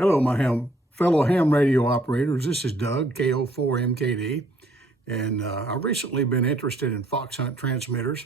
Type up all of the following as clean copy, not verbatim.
Hello, my fellow ham radio operators. This is Doug, KO4MKD, and I've recently been interested in fox hunt transmitters.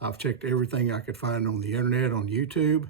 I've checked everything I could find on the internet, on YouTube,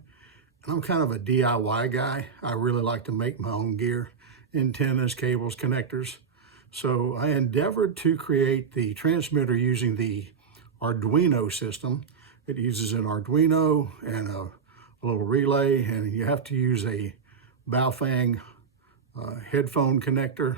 and I'm kind of a DIY guy. I really like to make my own gear, antennas, cables, connectors. So I endeavored to create the transmitter using the Arduino system. It uses an Arduino and a little relay, and you have to use a Baofeng headphone connector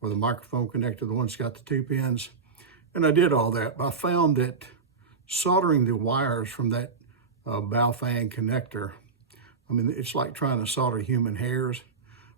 or the microphone connector, the one that's got the 2 pins. And I did all that, but I found that soldering the wires from that Baofeng connector, I mean, it's like trying to solder human hairs.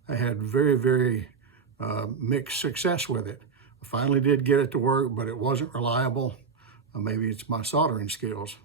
I had very mixed success with it. I finally did get it to work, but it wasn't reliable. Maybe it's my soldering skills.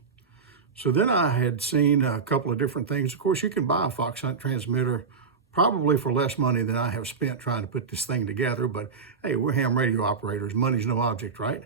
So then I had seen a couple of different things. Of course, you can buy a fox hunt transmitter probably for less money than I have spent trying to put this thing together, but hey, we're ham radio operators. Money's no object, right?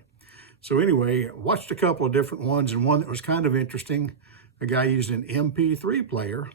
So anyway, watched a couple of different ones, and one that was kind of interesting. A guy used an MP3 player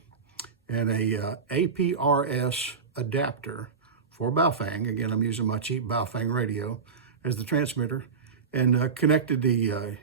and a APRS adapter for Baofeng. Again, I'm using my cheap Baofeng radio as the transmitter, and connected the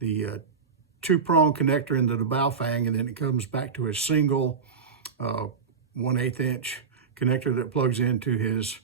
2-prong connector into the Baofeng, and then it comes back to a single 1/8 inch connector that plugs into his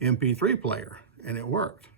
MP3 player, and it worked.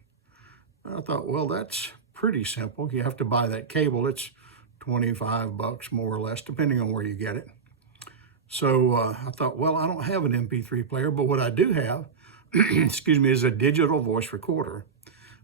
I thought, well, that's pretty simple. You have to buy that cable. It's $25 more or less, depending on where you get it. So I thought, well, I don't have an MP3 player, but what I do have, excuse me, is a digital voice recorder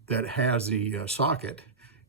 that has the socket,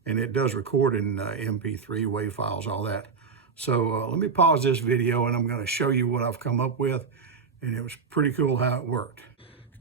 and it does record in MP3, WAV files, all that. So let me pause this video, and I'm going to show you what I've come up with, and it was pretty cool how it worked.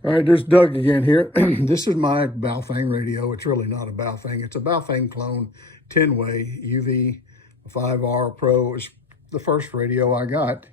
All right, there's Doug again here. This is my Baofeng radio. It's really not a Baofeng. It's a Baofeng clone 10-way UV 5R Pro. It's the first radio I got,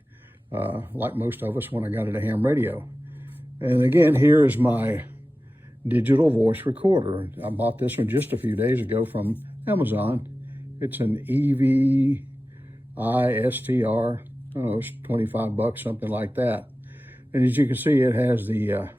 like most of us when I got at a ham radio. And again, here is my digital voice recorder. I bought this one just a few days ago from Amazon. It's an EV ISTR, I don't know, it's $25, something like that. And as you can see, it has the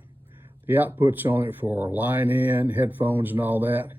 outputs on it for line in, headphones, and all that.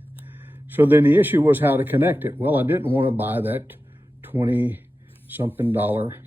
So then the issue was how to connect it. Well, I didn't want to buy that $20-something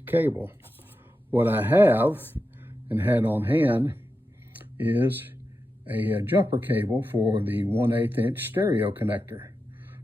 cable. What I have and had on hand is a jumper cable for the 1/8 inch stereo connector.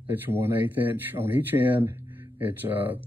It's 1/8 inch on each end. It's a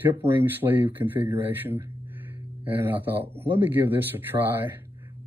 tip ring sleeve configuration, and I thought, let me give this a try.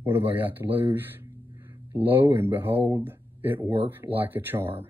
What have I got to lose? Lo and behold, it worked like a charm.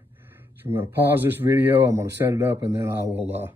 So I'm going to pause this video. I'm going to set it up, and then I'll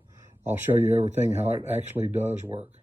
show you everything how it actually does work.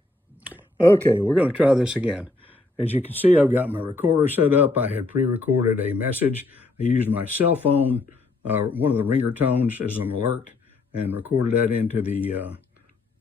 Okay, we're going to try this again. As you can see, I've got my recorder set up. I had pre-recorded a message. I used my cell phone, one of the ringer tones as an alert, and recorded that into the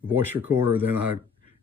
voice recorder. Then I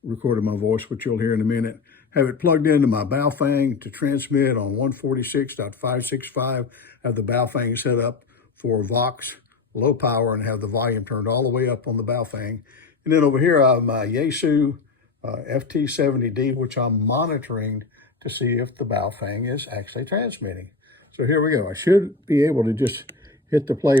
recorded my voice, which you'll hear in a minute. Have it plugged into my Baofeng to transmit on 146.565. Have the Baofeng set up for Vox, low power, and have the volume turned all the way up on the Baofeng. And then over here I have my Yaesu FT70D, which I'm monitoring to see if the Baofeng is actually transmitting. So here we go. I should be able to just hit the play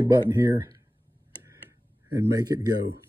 button here and make it go.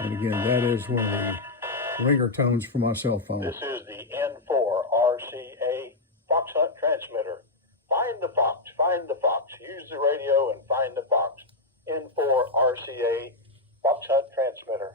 And again, that is one of the ringer tones for my cell phone. This is the N4 RCA Fox Hunt transmitter. Find the fox, find the fox. Use the radio and find the fox. N4 RCA Fox Hunt transmitter.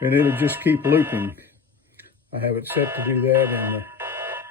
And it'll just keep looping. I have it set to do that and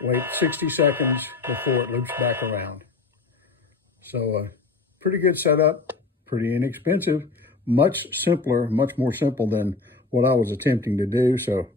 wait 60 seconds before it loops back around. So pretty good setup, pretty inexpensive, much simpler, much more simple than what I was attempting to do. So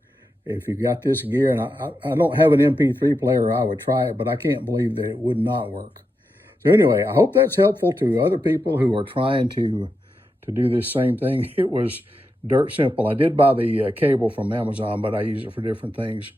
if you got this gear, and I don't have an MP3 player, I would try it, but I can't believe that it would not work. So anyway, I hope that's helpful to other people who are trying to do this same thing. It was dirt simple. I did buy the cable from Amazon, but I use it for different things.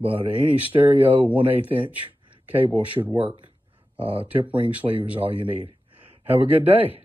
but any stereo 1/8 inch cable should work. Tip ring sleeve is all you need. Have a good day.